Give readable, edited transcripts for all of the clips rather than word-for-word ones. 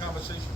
conversation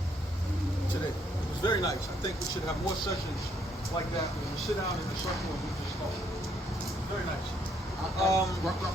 today. It was very nice. I think we should have more sessions like that where we sit down in a circle and we discuss. Very nice.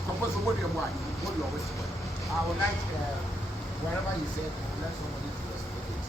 Professor, what do you want? What do you always say? I would like, wherever you said, let somebody to explain it.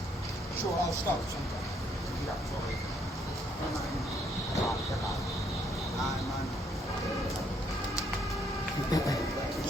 Sure, I'll start sometime. Yeah, sorry.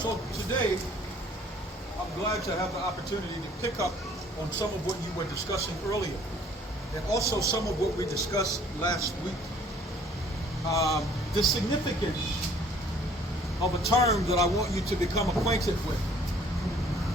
So today, I'm glad to have the opportunity to pick up on some of what you were discussing earlier, and also some of what we discussed last week. The significance of a term that I want you to become acquainted with.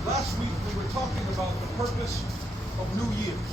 Last week we were talking about the purpose of New Year's.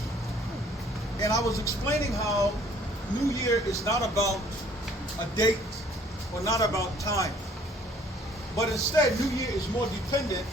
And I was explaining how New Year is not about a date or not about time. But instead, New Year is more dependent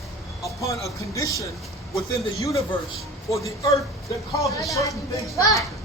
upon a condition within the universe or the earth that causes certain things to happen.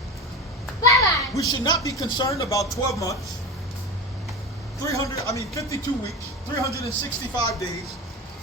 We should not be concerned about 12 months, 52 weeks, 365 days,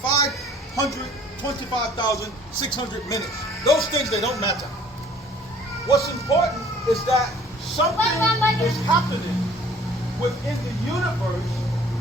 525,600 minutes. Those things, they don't matter. What's important is that something is happening within the universe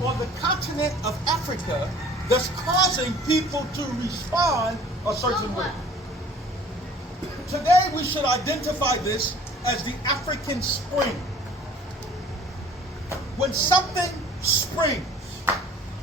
on the continent of Africa that's causing people to respond a certain way. Today we should identify this as the African Spring. When something springs,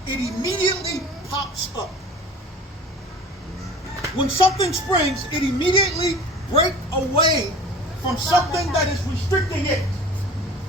it immediately pops up. When something springs, it immediately breaks away from something that is restricting it,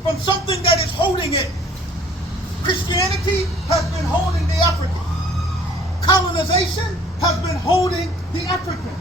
from something that is holding it. Christianity has been holding the African. Colonization has been holding the African.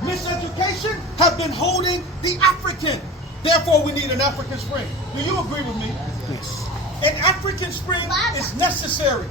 Miseducation has been holding the African. Therefore, we need an African Spring. Do you agree with me? Yes. An African Spring is necessary.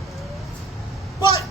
But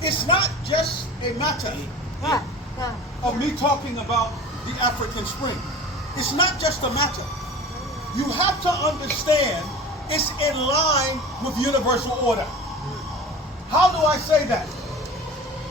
it's not just a matter of me talking about the African Spring. It's not just a matter. You have to understand it's in line with universal order. How do I say that?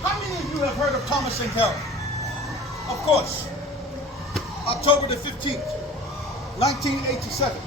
How many of you have heard of Thomas Sankara? Of course. October the 15th, 1987.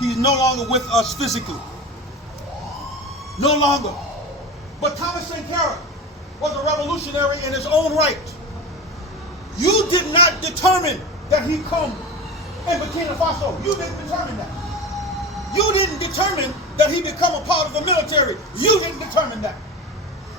He's no longer with us physically. No longer. But Thomas Sankara was a revolutionary in his own right. You did not determine that he come in Burkina Faso. You didn't determine that. You didn't determine that he become a part of the military. You didn't determine that.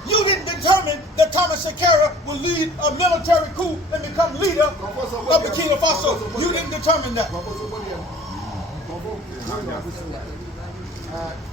You didn't determine that Thomas Sankara will lead a military coup and become leader of Burkina Faso. You didn't determine that.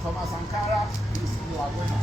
Thomas Sankara is you are going to.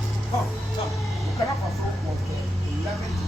Burkina Faso was the 11th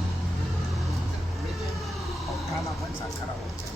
region of Ghana when Sankara was there.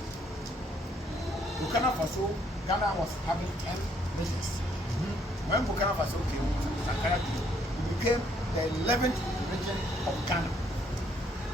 Burkina Faso, Ghana was having 10 regions. When Burkina Faso came, Sankara came, it became the 11th region of Ghana.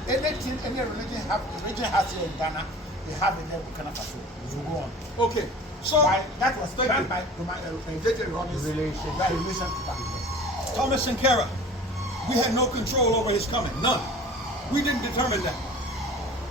Anything any region has here in Ghana, they have in their Burkina Faso. So go on. Okay. So that was done by relation to that. Thomas Sankara, we had no control over his coming. None. We didn't determine that.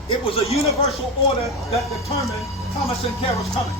It was a universal order that determined Thomas Sankara's coming.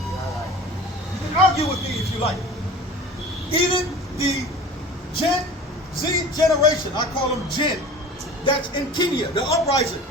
You can argue with me if you like. Even the Gen Z generation, I call them Gen, that's in Kenya, the uprising.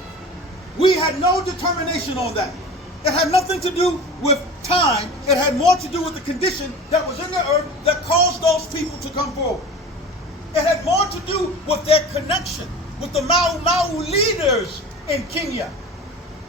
We had no determination on that. It had nothing to do with time. It had more to do with the condition that was in the earth that caused those people to come forward. It had more to do with their connection with the Mau Mau leaders in Kenya.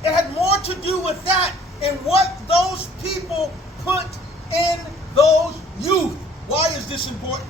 It had more to do with that and what those people put in those youth. Why is this important?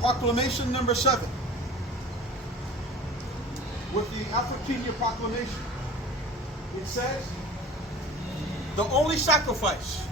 Proclamation number 7. With the Afro-Kenya Proclamation, it says, the only sacrifice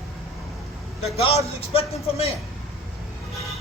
that God is expecting from man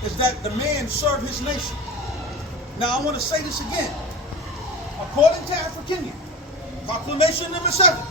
is that the man serve his nation. Now I want to say this again. According to African Proclamation number 7,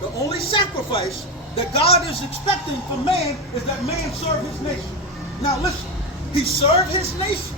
the only sacrifice that God is expecting from man is that man serve his nation. Now listen, he served his nation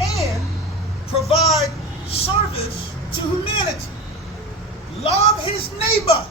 and provide service to humanity. Love his neighbor.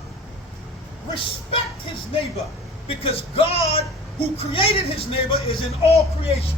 Respect his neighbor. Because God, who created his neighbor, is in all creation.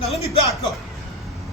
Now let me back up.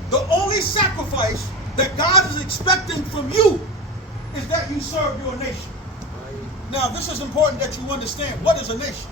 The only sacrifice that God is expecting from you is that you serve your nation. Now this is important that you understand. What is a nation?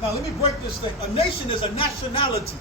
Now let me break this thing. A nation is a nationality.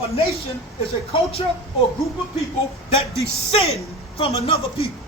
A nation is a culture or group of people that descend from another people.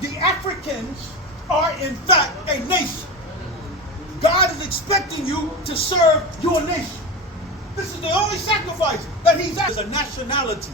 The Africans are in fact a nation. God is expecting you to serve your nation. This is the only sacrifice that he's asking. Is a nationality.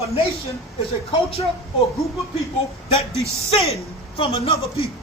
A nation is a culture or group of people that descend from another people.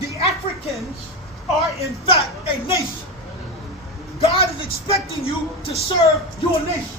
The Africans are in fact a nation. God is expecting you to serve your nation.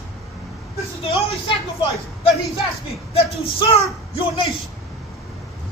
This is the only sacrifice that he's asking, that you serve your nation.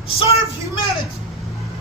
Serve humanity.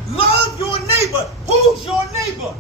Love your neighbor. Who's your neighbor?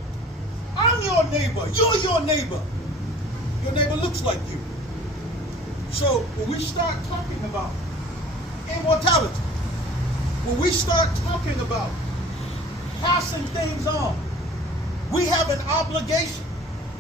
I'm your neighbor. You're your neighbor. Your neighbor looks like you. So when we start talking about immortality, when we start talking about passing things on, we have an obligation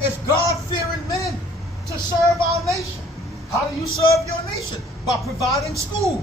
as God-fearing men to serve our nation. How do you serve your nation? By providing schools,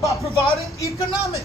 by providing economic,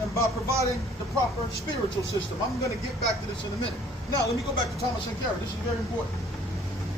and by providing the proper spiritual system. I'm going to get back to this in a minute. Now, let me go back to Thomas Sankara. This is very important.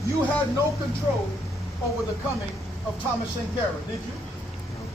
You had no control over the coming of Thomas Sankara, did you?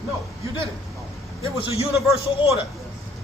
No, you didn't. It was a universal order.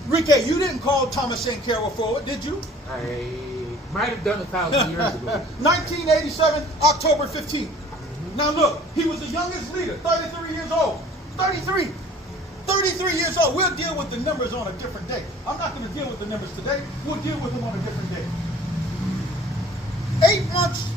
Rike, you didn't call Thomas Sankara forward, did you? I might have done 1,000 years ago. 1987, October 15th. Now look, he was the youngest leader, 33 years old. 33 years old. We'll deal with the numbers on a different day. I'm not going to deal with the numbers today. We'll deal with them on a different day. 8 months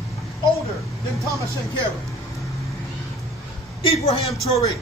older than Thomas Sankara, Ibrahim Traoré.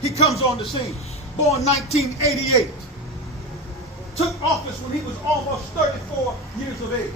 He comes on the scene. Born 1988. Took office when he was almost 34 years of age.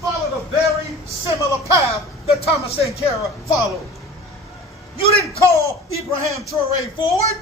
Followed a very similar path that Thomas Sankara followed. You didn't call Ibrahim Traoré forward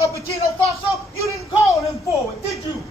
of Burkina Faso. You didn't call him forward, did you?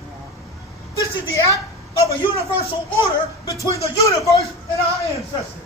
This is the act of a universal order between the universe and our ancestors.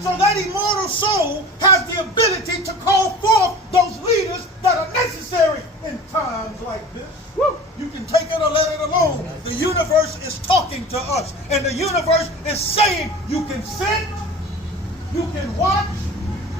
So that immortal soul has the ability to call forth those leaders that are necessary in times like this. Woo. You can take it or let it alone. The universe is talking to us. And the universe is saying you can sit, you can watch,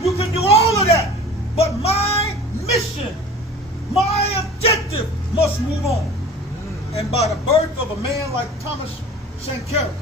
you can do all of that. But my mission, my objective must move on. And by the birth of a man like Thomas Sankara,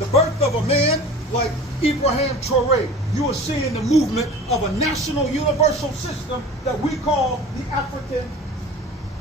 the birth of a man like Ibrahim Traoré, you are seeing the movement of a national universal system that we call the African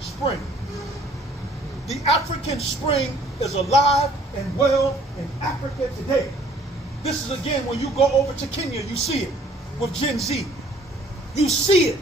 Spring. The African Spring is alive and well in Africa today. This is again, when you go over to Kenya, you see it with Gen Z. You see it.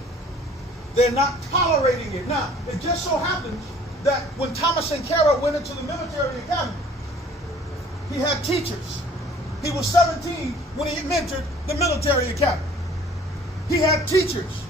They're not tolerating it. Now, it just so happens that when Thomas Sankara went into the military academy, he had teachers. He was 17 when he entered the military academy. He had teachers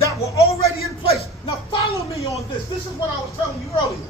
that were already in place. Now follow me on this. This is what I was telling you earlier.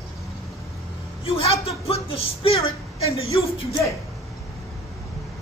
You have to put the spirit in the youth today.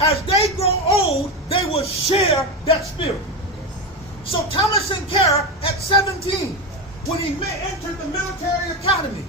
As they grow old, they will share that spirit. So Thomas Sankara, at 17, when he entered the military academy,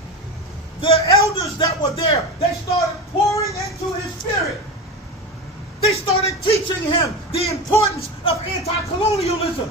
the elders that were there, they started pouring into his spirit. They started teaching him the importance of anti-colonialism.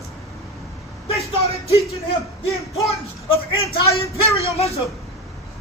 They started teaching him the importance of anti-imperialism.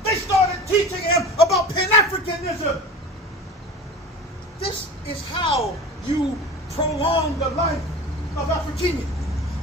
They started teaching him about Pan-Africanism. This is how you prolong the life of Africania.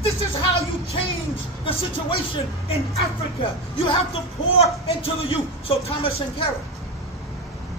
This is how you change the situation in Africa. You have to pour into the youth. So Thomas Sankara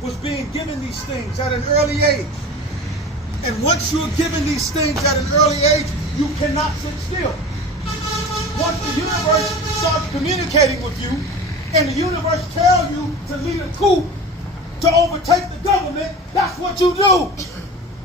was being given these things at an early age. And once you're given these things at an early age, you cannot sit still. Once the universe starts communicating with you, and the universe tells you to lead a coup to overtake the government, that's what you do.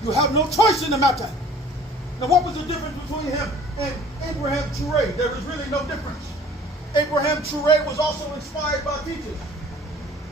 You have no choice in the matter. Now what was the difference between him and Abraham Touré. There is really no difference. Abraham Touré was also inspired by teachers.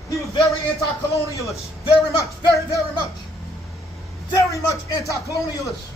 He was very anti-colonialist. Very much. Very, very much. Very much anti-colonialist.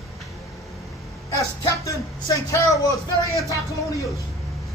As Captain Sankara was, very anti-colonialist.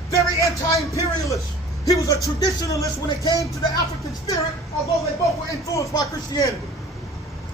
Very anti-imperialist. He was a traditionalist when it came to the African spirit, although they both were influenced by Christianity.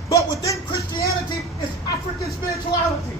But within Christianity is African spirituality.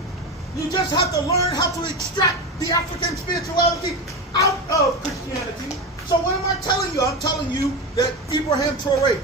You just have to learn how to extract the African spirituality out of Christianity. So what am I telling you? I'm telling you that Abraham Touré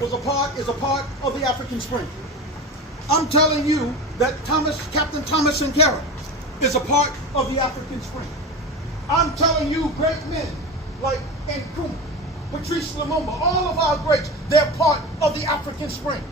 is a part of the African Spring. I'm telling you that Captain Thomas Sankara is a part of the African Spring. I'm telling you great men like Nkrumah, Patrice Lumumba, all of our greats, they're part of the African Spring.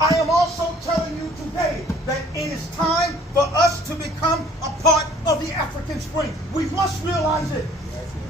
I am also telling you today that it is time for us to become a part of the African Spring. We must realize it.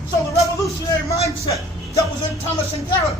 So the revolutionary mindset that was in Thomas Sankara,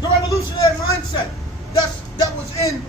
the revolutionary mindset that was in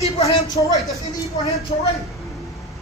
Abraham Touré, that's in Abraham Touré,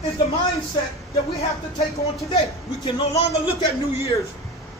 is the mindset that we have to take on today. We can no longer look at New Year's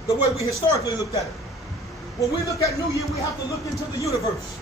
the way we historically looked at it. When we look at New Year, we have to look into the universe.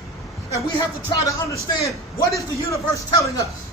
And we have to try to understand, what is the universe telling us?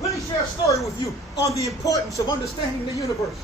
Let me share a story with you on the importance of understanding the universe.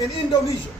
In Indonesia,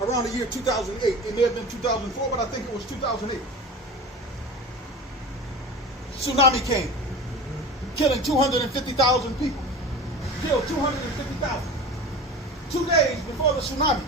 around the year 2008, it may have been 2004, but I think it was 2008. Tsunami came, killing 250,000 people. Killed 250,000. 2 days before the tsunami.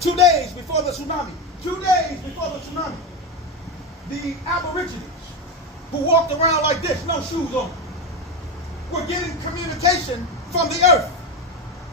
2 days before the tsunami. 2 days before the tsunami. The Aborigines, who walked around like this, no shoes on, were getting communication from the earth,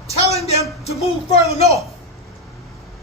telling them to move further north.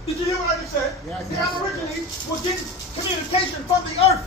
Did you hear what I just said? Yes, the Aborigines were getting communication from the earth,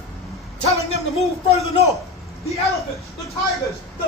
telling them to move further north. The elephants, the tigers, the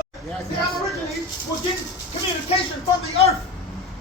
Aborigines were getting communication from the earth,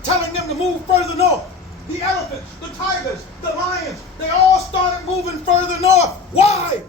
telling them to move further north. The elephants, the tigers, the lions, they all started moving further north. Why?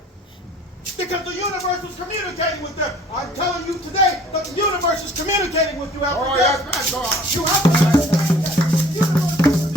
Because the universe was communicating with them. I'm telling you today that the universe is communicating with you, Africa. Oh, yes, man. You have to understand that. The universe is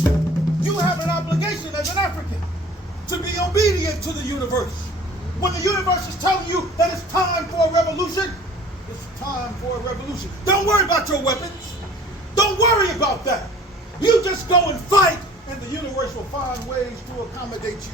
communicating. You have an obligation as an African to be obedient to the universe. When the universe is telling you that it's time for a revolution, it's time for a revolution. Don't worry about your weapons. Don't worry about that. You just go and fight, and the universe will find ways to accommodate you.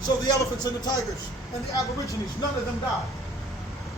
So the elephants and the tigers and the Aborigines, none of them died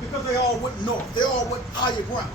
because they all went north. They all went higher ground.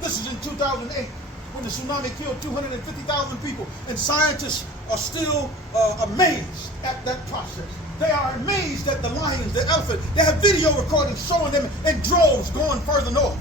This is in 2008 when the tsunami killed 250,000 people, and scientists are still amazed at that process. They are amazed at the lions, the elephant. They have video recordings showing them in droves going further north,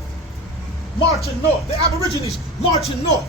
marching north. The Aborigines marching north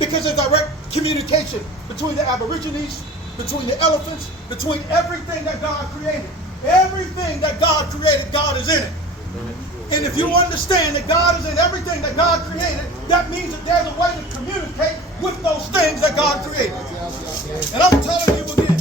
because of direct communication between the Aborigines, between the elephants, between everything that God created. Everything that God created, God is in it. And if you understand that God is in everything that God created, that means that there's a way to communicate with those things that God created. And I'm telling you again,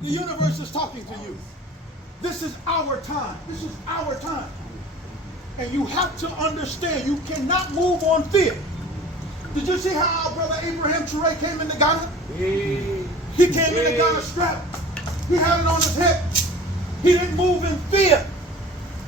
the universe is talking to you. This is our time. This is our time. And you have to understand, you cannot move on fear. Did you see how our brother Abraham Touré came into Ghana? He came into Ghana strapped. He had it on his hip. He didn't move in fear.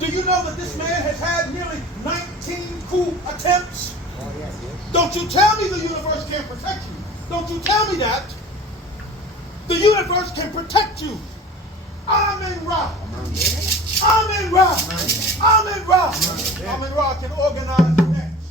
Do you know that this man has had nearly 19 coup attempts? Oh, yes. Don't you tell me the universe can't protect you. Don't you tell me that. The universe can protect you. Amen Ra. Amen Ra. Amen Ra. Amen Ra can organize ants.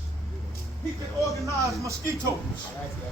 He can organize mosquitoes.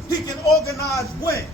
He can organize wind.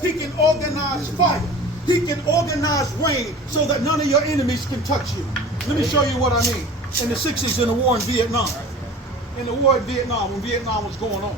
He can organize fire. He can organize rain so that none of your enemies can touch you. Let me show you what I mean. In the 60s, in the war in Vietnam. In the war in Vietnam, when Vietnam was going on,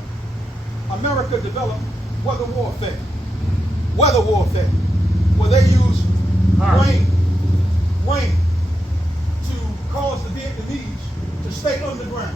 America developed weather warfare. Weather warfare. Where they use rain to cause the Vietnamese to stay underground.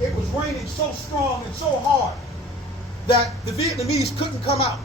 It was raining so strong and so hard that the Vietnamese couldn't come out.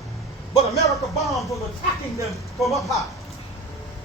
But American bombs was attacking them from up high.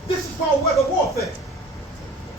This is called weather warfare.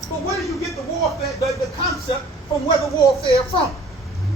But where do you get the warfare, the concept from where the warfare from?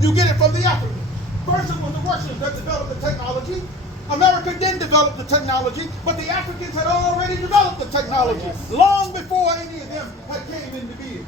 You get it from the Africans. First it was the Russians that developed the technology. America didn't develop the technology, but the Africans had already developed the technology long before any of them had came into being.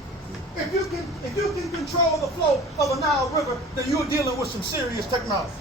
If you can control the flow of the Nile River, then you're dealing with some serious technology.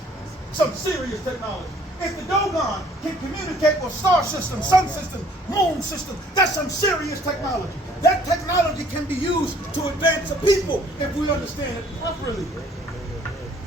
Some serious technology. If the Dogon can communicate with star systems, sun systems, moon systems, that's some serious technology. That technology can be used to advance a people if we understand it properly.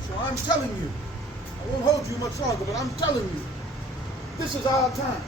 So I'm telling you, I won't hold you much longer, but I'm telling you, this is our time.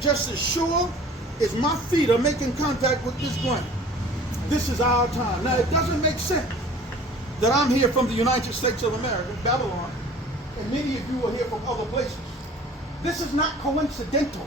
Just as sure as my feet are making contact with this ground, this is our time. Now, it doesn't make sense that I'm here from the United States of America, Babylon, and many of you are here from other places. This is not coincidental.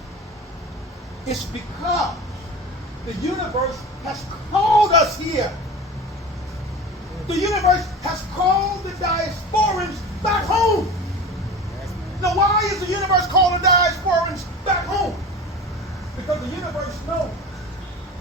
It's because the universe has called us here. The universe has called the diasporans back home. Now, why is the universe calling the diasporans back home? Because the universe knows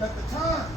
that the time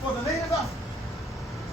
for the native African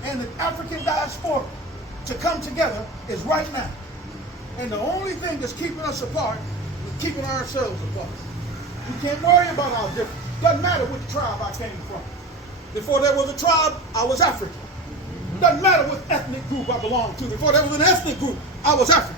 and the African diaspora to come together is right now. And the only thing that's keeping us apart is keeping ourselves apart. We can't worry about our difference. Doesn't matter which tribe I came from. Before there was a tribe, I was African. Doesn't matter what ethnic group I belonged to. Before there was an ethnic group, I was African.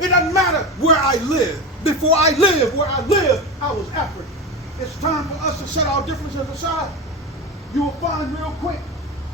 It doesn't matter where I live. Before I lived where I lived, I was African. It's time for us to set our differences aside. You will find real quick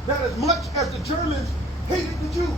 that as much as the Germans hated the Jews,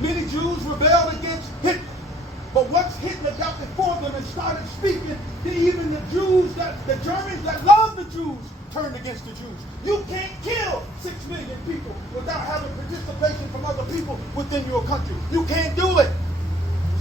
many Jews rebelled against Hitler. But once Hitler got before them and started speaking, even the Germans that loved the Jews turned against the Jews. You can't kill 6 million people without having participation from other people within your country. You can't do it.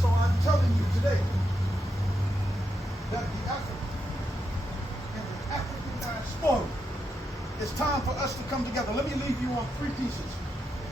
So I'm telling you today that the African and the African diaspora, it's time for us to come together. Let me leave you on 3 pieces.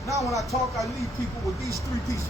Now when I talk, I leave people with these 3 pieces.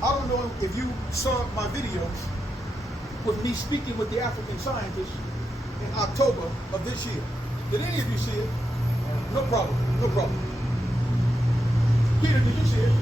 I don't know if you saw my videos with me speaking with the African scientists in October of this year. Did any of you see it? No problem. No problem. Peter, did you see it?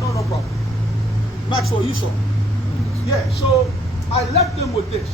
No problem. Maxwell, you saw it. Yeah, so I left them with this.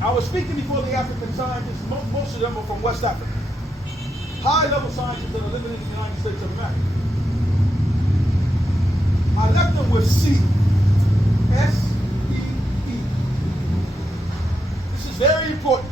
I was speaking before the African scientists. Most of them are from West Africa. High-level scientists that are living in the United States of America. I left them with C. S-E-E. This is very important.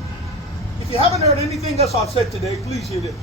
If you haven't heard anything else I've said today, please hear this.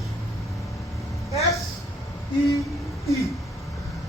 S-E-E.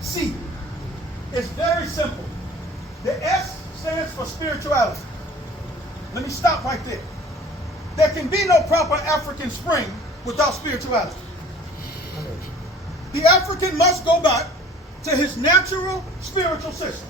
C. It's very simple. The S stands for spirituality. Let me stop right there. There can be no proper African spring without spirituality. The African must go back to his natural spiritual system.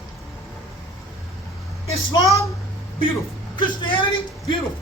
Islam, beautiful. Christianity, beautiful.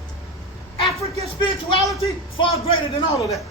African spirituality, far greater than all of that.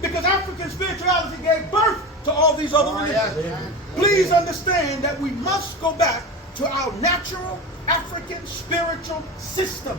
Because African spirituality gave birth to all these other religions. Please understand that we must go back to our natural African spiritual system.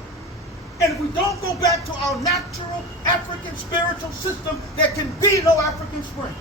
And if we don't go back to our natural African spiritual system, there can be no African spring.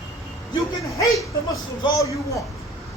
You can hate the Muslims all you want,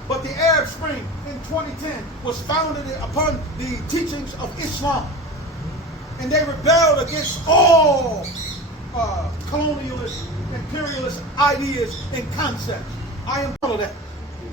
but the Arab Spring in 2010 was founded upon the teachings of Islam. And they rebelled against all colonialist, imperialist ideas and concepts. I am full of that.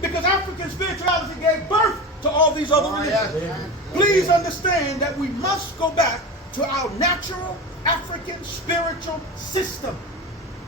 Because African spirituality gave birth to all these other religions. Please understand that we must go back to our natural African spiritual system.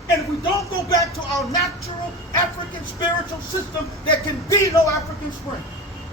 And if we don't go back to our natural African spiritual system, there can be no African spring.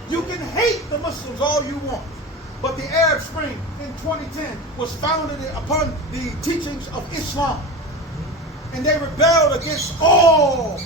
You can hate the Muslims all you want, but the Arab Spring in 2010 was founded upon the teachings of Islam. And they rebelled against all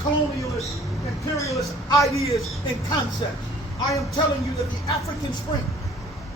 colonialist, imperialist ideas and concepts. I am telling you that the African spring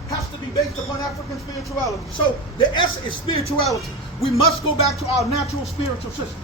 has to be based upon African spirituality. So the S is spirituality. We must go back to our natural spiritual system.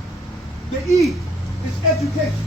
The E is education.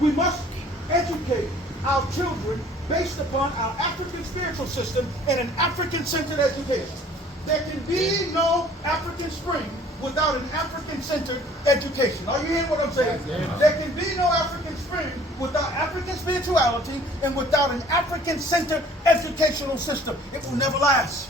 We must educate our children based upon our African spiritual system and an African-centered education. There can be no African spring without an African-centered education. Are you hearing what I'm saying? Yes. There can be no African Spring without African spirituality and without an African-centered educational system. It will never last.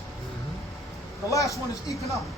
The last one is economics.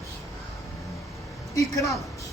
Economics.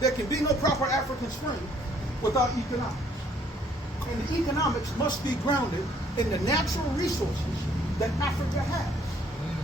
There can be no proper African Spring without economics. And the economics must be grounded in the natural resources that Africa has.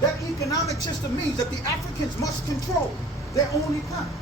That economic system means that the Africans must control their own economy.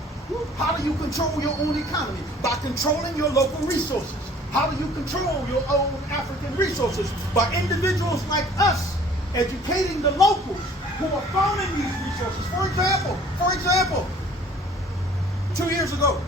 How do you control your own economy? By controlling your local resources. How do you control your own African resources? By individuals like us educating the locals who are farming these resources. For example, 2 years ago,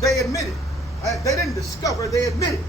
they admitted, they didn't discover, they admitted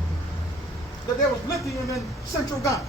that there was lithium in central Ghana.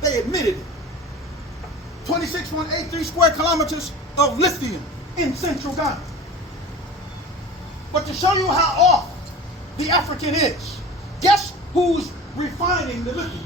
They admitted it. 26.83 square kilometers of lithium in central Ghana. But to show you how off the African is, guess who's refining the lithium?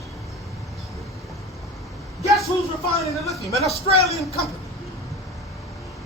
Guess who's refining the lithium? An Australian company.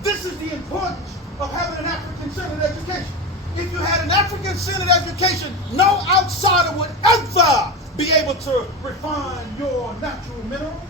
This is the importance of having an African-centered education. If you had an African-centered education, no outsider would ever be able to refine your natural minerals.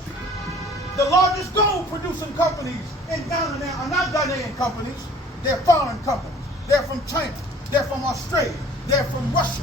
The largest gold producing companies in Ghana now are not Ghanaian companies. They're foreign companies. They're from China. They're from Australia. They're from Russia.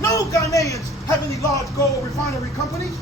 No Ghanaians have any large gold refinery companies.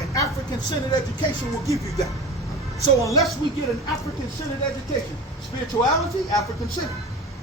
An African-centered education will give you that. So unless we get an African-centered education, spirituality, African-centered.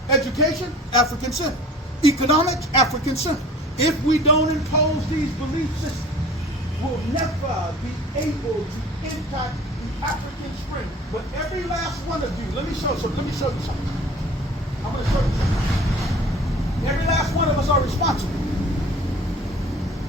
Education, African-centered. Economics, African-centered. If we don't impose these belief systems, we'll never be able to impact the African Spring. But every last one of you, let me show you something. I'm going to show you something. Every last one of us are responsible.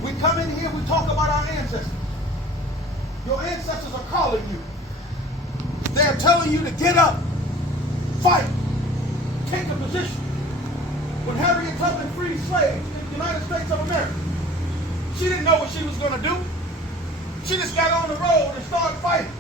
We come in here, we talk about our ancestors. Your ancestors are calling you. They're telling you to get up, fight, take a position. When Harriet Tubman freed slaves in the United States of America, she didn't know what she was going to do. She just got on the road and started fighting.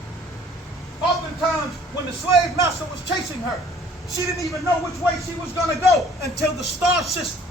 Oftentimes, when the slave master was chasing her, she didn't even know which way she was going to go until the star system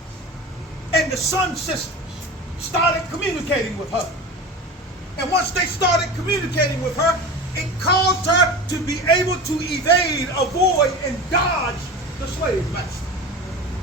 and the sun systems started communicating with her. And once they started communicating with her, it caused her to be able to evade, avoid, and dodge the slave master.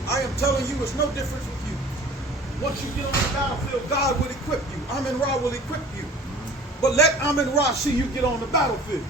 I am telling you, it's no difference with you. Once you get on the battlefield, God will equip you. Amen-Ra will equip you. But let Amen-Ra see you get on the battlefield.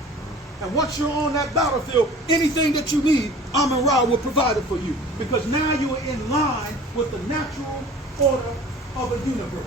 And once you're on that battlefield, anything that you need, Amen-Ra will provide it for you. Because now you are in line with the natural order of the universe.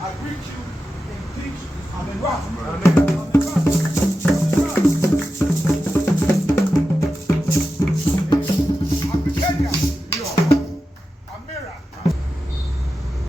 I greet you in peace. Amen-Ra. Amen.